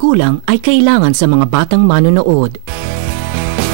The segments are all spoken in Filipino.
gulang ay kailangan sa mga batang manonood.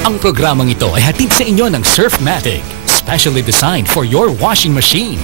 Ang programang ito ay hatid sa inyo ng Surfmatic, specially designed for your washing machine.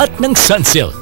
At ng Sunsilk.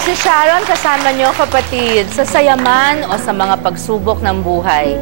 Si Sharon, kasama niyo kapatid, sa sayaman o sa mga pagsubok ng buhay.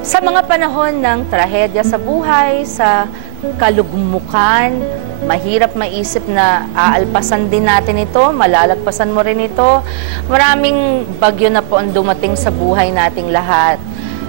Sa mga panahon ng trahedya sa buhay, sa kalugmukan, mahirap maisip na aalpasan din natin ito, malalagpasan mo rin ito. Maraming bagyo na po ang dumating sa buhay nating lahat.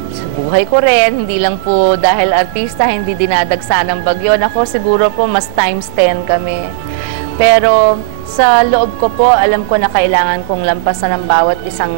Sa buhay ko rin, hindi lang po dahil artista, hindi dinadagsa ng bagyo. Ako siguro po mas times 10 kami. Pero sa loob ko po, alam ko na kailangan kong lampasan ang bawat isang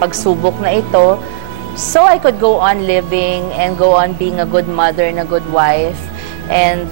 pagsubok na ito so I could go on living and go on being a good mother and a good wife. And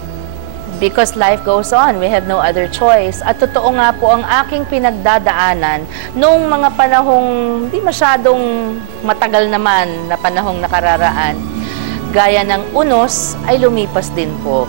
because life goes on, we have no other choice. At totoo nga po ang aking pinagdadaanan noong mga panahong hindi masyadong matagal naman na panahong nakararaan. Gaya ng unos ay lumipas din po.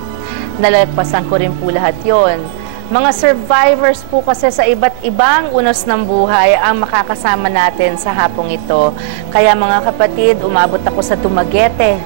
Nalagpasan ko rin po lahat yon. Mga survivors po kasi sa iba't ibang unos ng buhay ang makakasama natin sa hapong ito. Kaya mga kapatid, umabot ako sa Dumaguete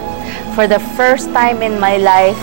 for the first time in my life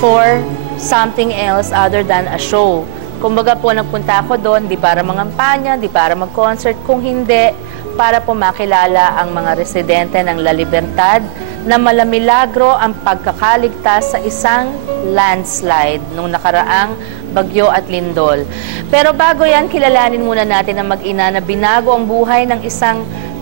for something else other than a show. Kumbaga po, nagpunta ako doon, di para mangampanya, di para mag-concert, kung hindi, para po makilala ang mga residente ng La Libertad na malamilagro ang pagkakaligtas sa isang landslide nung nakaraang bagyo at lindol. Pero bago yan, kilalanin muna natin ang mag-ina na binago ang buhay ng isang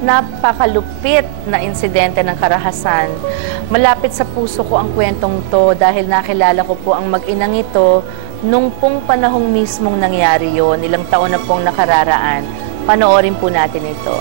napakalupit na insidente ng karahasan. Malapit sa puso ko ang kwentong to dahil nakilala ko po ang mag-inang ito nung pong panahong mismong nangyari yon, ilang taon na pong nakararaan. Panoorin po natin ito.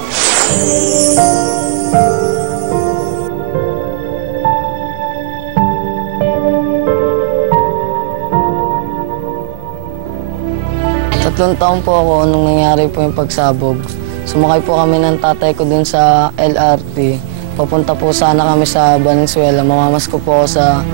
Tatlong taon po ako nung nangyari po yung pagsabog. Sumakay po kami ng tatay ko dun sa LRT. Papunta po sana kami sa Valenzuela. Mamamas ko po ako sa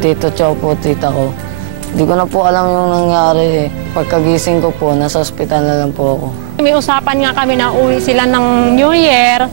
tito Chow po, tita ko. Hindi ko na po alam yung nangyari eh. Pagkagising ko po, nasa ospital na lang po ako. May usapan nga kami na uwi sila ng New Year.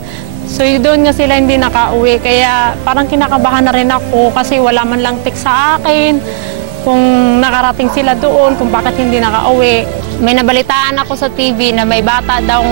So doon nga sila hindi nakauwi. Kaya parang kinakabahan na rin ako kasi wala man lang text sa akin. Kung nakarating sila doon, kung bakit hindi nakauwi. May nabalitaan ako sa TV na may bata daw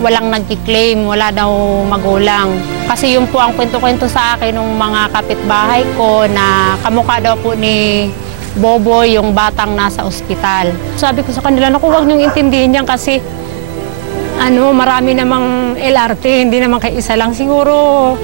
walang nagki-claim, wala daw magulang. Kasi yun po ang kwento-kwento sa akin ng mga kapitbahay ko na kamukha daw po ni Boboy, yung batang nasa ospital. Sabi ko sa kanila, naku, huwag niyong intindihin yan kasi marami namang LRT, hindi naman kay isa lang. Siguro,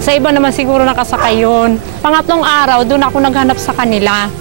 sa iba naman siguro nakasakay yun. Pangatlong araw, doon ako naghanap sa kanila.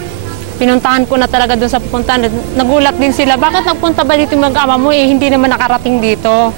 Pinuntahan ko na talaga doon sa pupuntahan. Nagulat din sila, bakit nagpunta ba dito yung mag-ama mo? Hindi naman nakarating dito.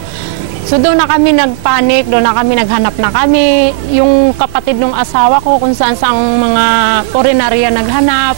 So doon na kami nagpanik, doon na kami naghanap na kami. Yung kapatid ng asawa ko kung saan-saang mga koronarya naghanap.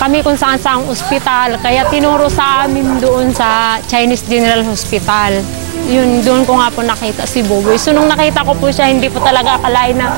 Kami kung saan-saang ospital. Kaya tinuro sa amin doon sa Chinese General Hospital. Yun, doon ko nga po nakita si Boboy. So nung nakita ko po siya, hindi po talaga akalain na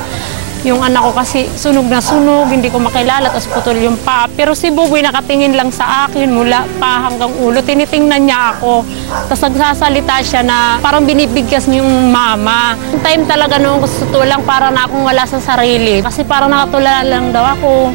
yung anak ko kasi sunog na sunog, hindi ko makilala, tapos putol yung paa. Pero si Boboy nakatingin lang sa akin mula pa hanggang ulo. Tinitingnan niya ako. Tapos nagsasalita siya na parang binibigkas niya yung mama. Yung time talaga noong gusto lang para na akong wala sa sarili. Kasi parang nakatulala lang daw ako.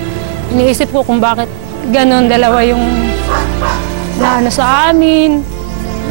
Iniisip ko kung bakit ganon dalawa yung naano sa amin.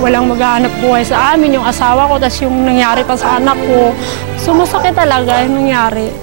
Walang maghahanap buhay sa amin, yung asawa ko, tapos yung nangyari pa sa anak ko. So masakit talaga yung nangyari.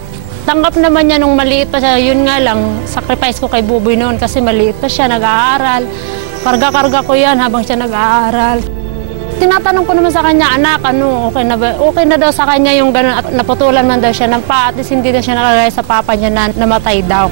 Tanggap naman niya nung maliit pa siya, yun nga lang, sacrifice ko kay Boboy noon kasi maliit pa siya, nag-aaral. Karga-karga ko yan habang siya nag-aaral. Tinatanong ko naman sa kanya, anak, okay na ba? Okay na daw sa kanya yung gano'n at naputulan man daw siya ng paa at hindi na siya nakalagay sa papa niya na namatay daw.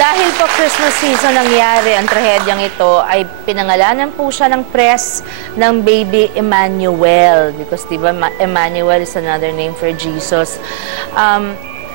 Dahil po Christmas season nangyari ang trahedyang ito ay pinangalanan po siya ng press ng baby Emmanuel. Because diba, Emmanuel is another name for Jesus.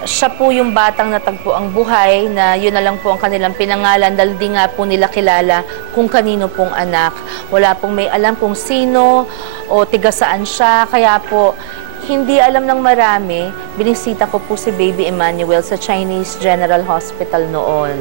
Siya po yung batang natagpo ang buhay na yun na lang po ang kanilang pinangalan dahil di nga po nila kilala kung kanino pong anak. Wala pong may alam kung sino o tiga saan siya. Kaya po, hindi alam ng marami, binisita ko po si baby Emmanuel sa Chinese General Hospital noon.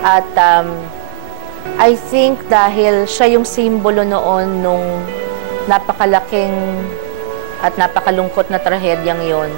At I think dahil siya yung simbolo noon nung napakalaking at napakalungkot na trahedyang yon.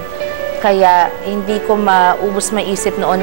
Kaya hindi ko maubos maisip noon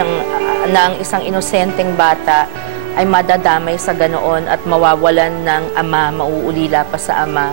na ang isang inosenteng bata ay madadamay sa ganoon at mawawalan ng ama, mauulila pa sa ama.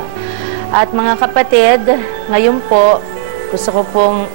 At mga kapatid, ngayon po, gusto ko pong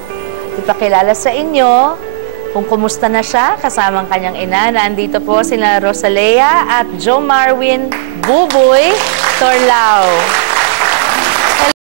ipakilala sa inyo kung kumusta na siya kasama ang kanyang ina. Nandito po sina Rosalea at Joe Marwin Buboy Torlao.